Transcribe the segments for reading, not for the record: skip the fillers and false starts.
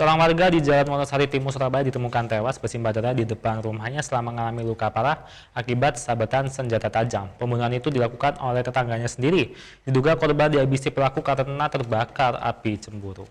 Seorang warga di Jalan Wonosari Timur, Surabaya ditemukan tewas bersimbah darah di depan rumahnya setelah mengalami luka parah akibat sabetan senjata tajam. Pembunuhan itu dilakukan oleh tetangganya sendiri. Diduga korban dihabisi pelaku karena terbakar api cemburu.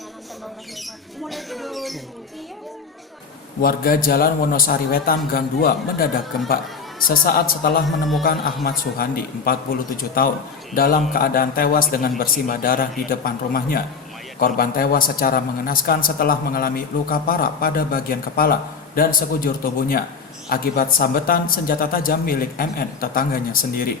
Warga Jalan Wonosari Wetan Gang 2 mendadak gempa sesaat setelah menemukan Ahmad Suhandi, 47 tahun, dalam keadaan tewas dengan bersimbah darah di depan rumahnya. Korban tewas secara mengenaskan setelah mengalami luka parah pada bagian kepala dan sekujur tubuhnya akibat sabetan senjata tajam milik MN, tetangganya sendiri.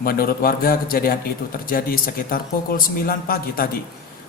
Menurut warga, kejadian itu terjadi sekitar pukul 9 pagi tadi.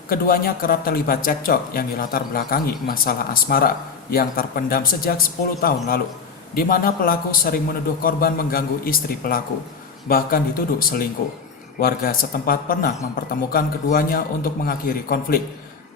Keduanya kerap terlibat cekcok yang dilatar belakangi masalah asmara yang terpendam sejak 10 tahun lalu, di mana pelaku sering menuduh korban mengganggu istri pelaku, bahkan dituduh selingkuh. Warga setempat pernah mempertemukan keduanya untuk mengakhiri konflik,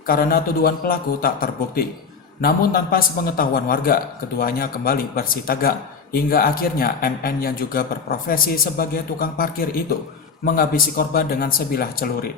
karena tuduhan pelaku tak terbukti. Namun tanpa sepengetahuan warga, keduanya kembali bersih tegang, hingga akhirnya MN yang juga berprofesi sebagai tukang parkir itu menghabisi korban dengan sebilah celurit.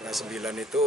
Nah, 9 itu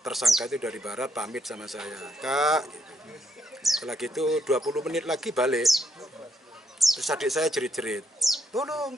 tersangka itu dari barat pamit sama saya, Kak. Gitu. Setelah gitu 20 menit lagi balik. Terus adik saya jerit-jerit, tolong.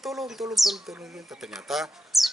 Ternyata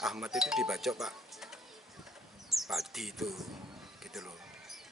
Ahmad itu dibacok Pak Di itu, gitu loh.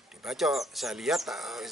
Dibacok, saya lihat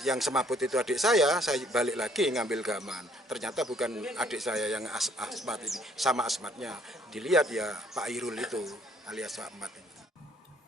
yang semaput itu adik saya balik lagi ngambil gaman. Ternyata bukan adik saya yang Asmat ini, sama Asmatnya. Dilihat ya Pak Irul itu, alias Pak Ahmad ini.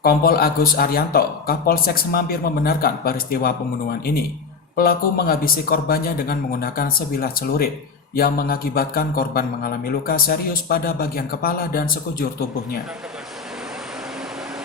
Kompol Agus Arianto, Kapolsek Semampir membenarkan peristiwa pembunuhan ini. Pelaku menghabisi korbannya dengan menggunakan sebilah celurit yang mengakibatkan korban mengalami luka serius pada bagian kepala dan sekujur tubuhnya.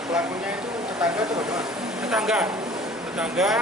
Pelakunya itu tetangga atau apa? Tetangga,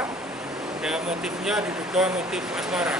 ya motifnya diduga motif asmara.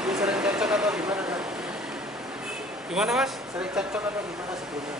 Ini sering cekcok atau gimana kan? Gimana mas? Sering cekcok atau gimana sebelumnya?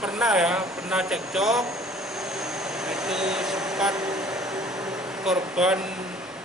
Pernah cekcok. Itu sempat korban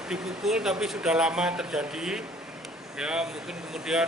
dipukul tapi sudah lama terjadi. Ya mungkin kemudian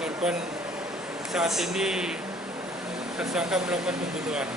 korban saat ini tersangka melakukan pembunuhan.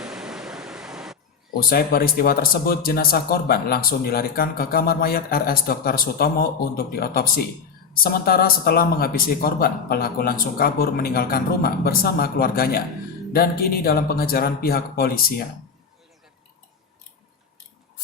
Usai peristiwa tersebut, jenazah korban langsung dilarikan ke kamar mayat RS Dr. Sutomo untuk diotopsi. Sementara setelah menghabisi korban, pelaku langsung kabur meninggalkan rumah bersama keluarganya dan kini dalam pengejaran pihak kepolisian.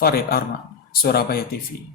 Farid Arman, Surabaya TV.